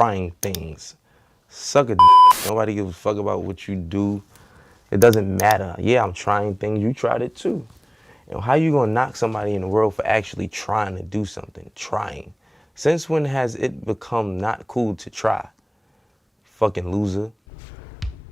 trying things. Suck a Nobody gives a fuck about what you do. It doesn't matter. Yeah, I'm trying things. You tried it too. How you gonna knock somebody in the world for actually trying to do something? Trying. Since when has it become not cool to try? Fucking loser.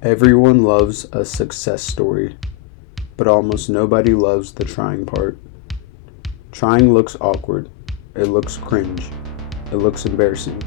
Everyone loves a success story, but almost nobody loves the trying part. Trying looks awkward. It looks cringe. It looks embarrassing.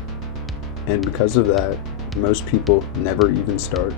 And because of that, most people never even start.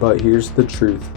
But here's the truth.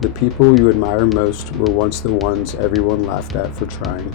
The people you admire most were once the ones everyone laughed at for trying.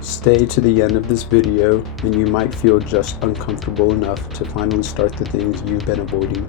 Stay to the end of this video and you might feel just uncomfortable enough to finally start the things you've been avoiding.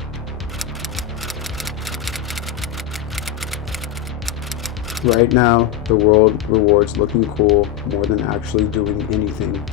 Right now, the world rewards looking cool more than actually doing anything.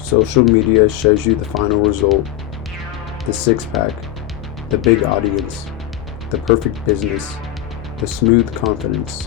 Social media shows you the final result, the six-pack, the big audience, the perfect business, the smooth confidence.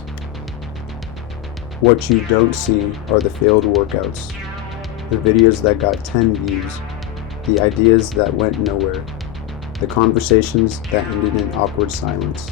What you don't see are the failed workouts, the videos that got 10 views, the ideas that went nowhere, the conversations that ended in awkward silence.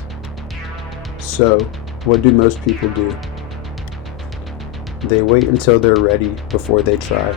So, what do most people do? They wait until they're ready before they try.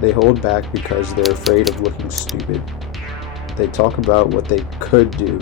They hold back because they're afraid of looking stupid. They talk about what they could do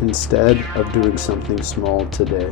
instead of doing something small today.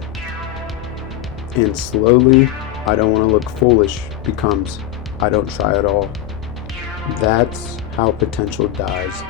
And slowly, I don't want to look foolish becomes I don't try at all. That's how potential dies,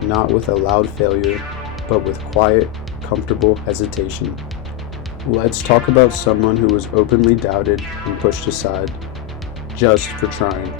not with a loud failure, but with quiet, comfortable hesitation. Let's talk about someone who was openly doubted and pushed aside just for trying.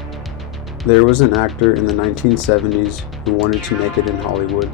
There was an actor in the 1970s who wanted to make it in Hollywood.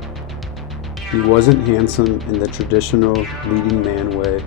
He wasn't handsome in the traditional leading man way.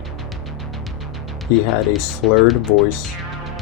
He had a slurred voice.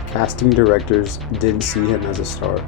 Casting directors didn't see him as a star.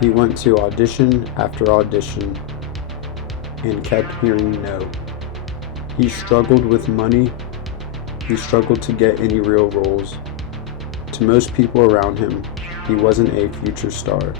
He went to audition after audition and kept hearing no. He struggled with money. He struggled to get any real roles. To most people around him, he wasn't a future star.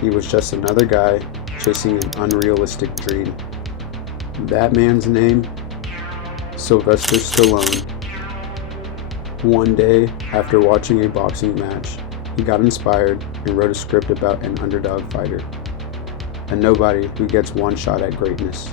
He was just another guy chasing an unrealistic dream. That man's name? Sylvester Stallone. One day, after watching a boxing match, he got inspired and wrote a script about an underdog fighter, a nobody who gets one shot at greatness.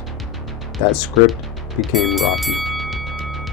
That script became Rocky.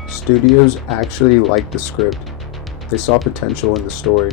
Studios actually liked the script. They saw potential in the story,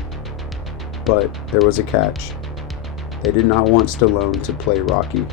but there was a catch. They did not want Stallone to play Rocky.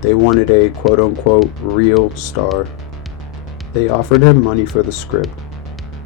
They wanted a quote-unquote real star. They offered him money for the script,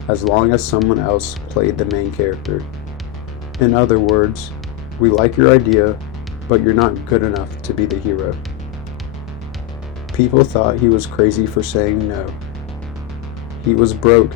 as long as someone else played the main character. In other words, we like your idea, but you're not good enough to be the hero. People thought he was crazy for saying no. He was broke.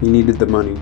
He needed the money.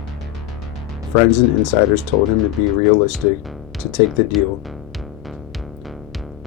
Friends and insiders told him to be realistic, to take the deal,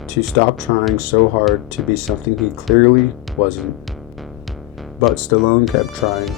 to stop trying so hard to be something he clearly wasn't. But Stallone kept trying.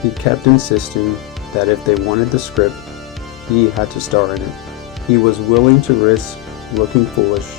He kept insisting that if they wanted the script, he had to star in it. He was willing to risk looking foolish,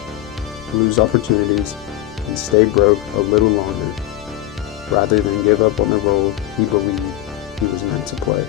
lose opportunities, and stay broke a little longer, rather than give up on the role he believed he was meant to play.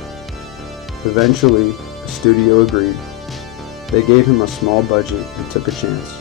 Eventually, the studio agreed. They gave him a small budget and took a chance.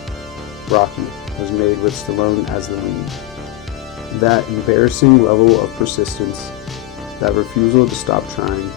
Rocky was made with Stallone as the lead. That embarrassing level of persistence, that refusal to stop trying,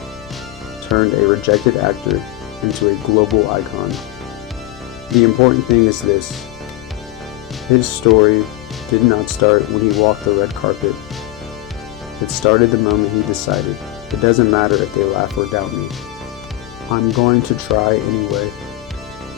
turned a rejected actor into a global icon. The important thing is this: his story did not start when he walked the red carpet. It started the moment he decided, it doesn't matter if they laugh or doubt me. I'm going to try anyway.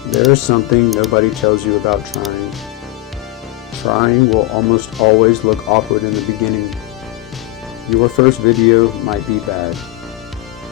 There is something nobody tells you about trying. Trying will almost always look awkward in the beginning. Your first video might be bad.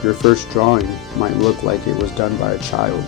Your first drawing might look like it was done by a child.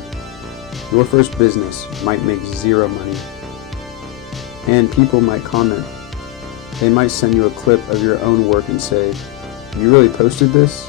Your first business might make zero money. And people might comment. They might send you a clip of your own work and say, "You really posted this?"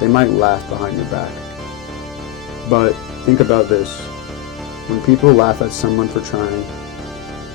They might laugh behind your back. But Think about this. When people laugh at someone for trying,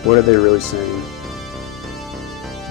what are they really saying?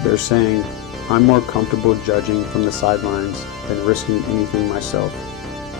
They're saying, I'm more comfortable judging from the sidelines than risking anything myself.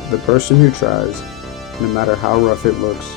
The person who tries, no matter how rough it looks,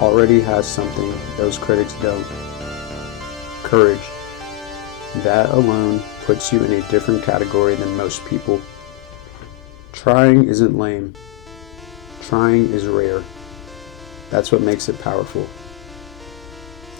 already has something those critics don't. Courage. That alone puts you in a different category than most people. Trying isn't lame. Trying is rare. That's what makes it powerful.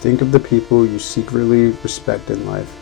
Think of the people you secretly respect in life.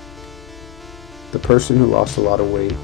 The person who lost a lot of weight.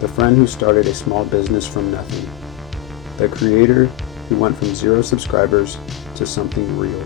The friend who started a small business from nothing. The creator who went from 0 subscribers to something real.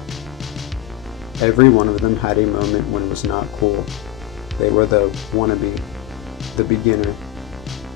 Every one of them had a moment when it was not cool. They were the wannabe, the beginner,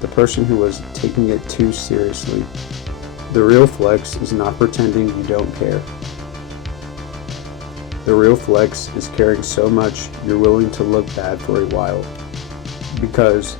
the person who was taking it too seriously. The real flex is not pretending you don't care. The real flex is caring so much you're willing to look bad for a while. Because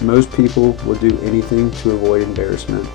most people will do anything to avoid embarrassment.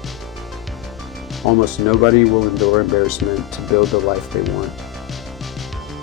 Almost nobody will endure embarrassment to build the life they want.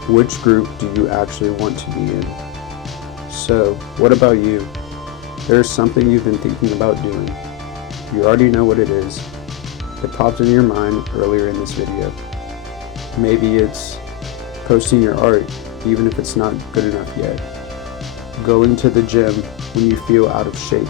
Which group do you actually want to be in? So, what about you? There's something you've been thinking about doing. You already know what it is. It popped in your mind earlier in this video. Maybe it's posting your art, even if it's not good enough yet. Going to the gym when you feel out of shape.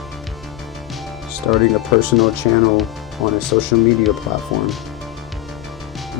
Starting a personal channel on a social media platform.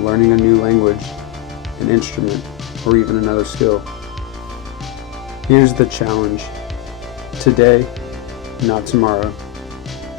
Learning a new language, an instrument, or even another skill. Here's the challenge. Today, not tomorrow,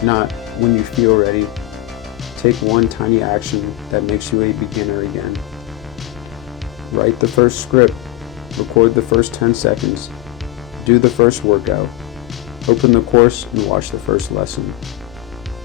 not when you feel ready. Take one tiny action that makes you a beginner again. Write the first script, record the first 10 seconds, do the first workout, open the course and watch the first lesson.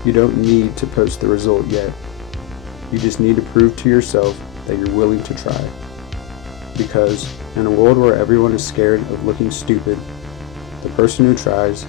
You don't need to post the result yet. You just need to prove to yourself that you're willing to try. Because in a world where everyone is scared of looking stupid, the person who tries,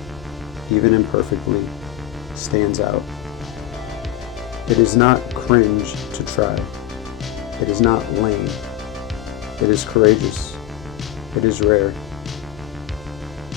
even imperfectly, stands out. It is not cringe to try. It is not lame. It is courageous. It is rare.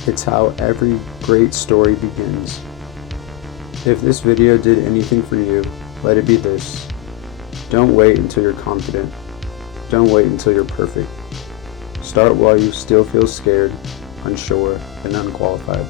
It's how every great story begins. If this video did anything for you, let it be this. Don't wait until you're confident. Don't wait until you're perfect. Start while you still feel scared, unsure, and unqualified.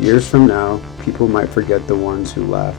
Years from now, people might forget the ones who laughed,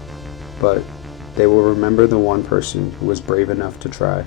but they will remember the one person who was brave enough to try.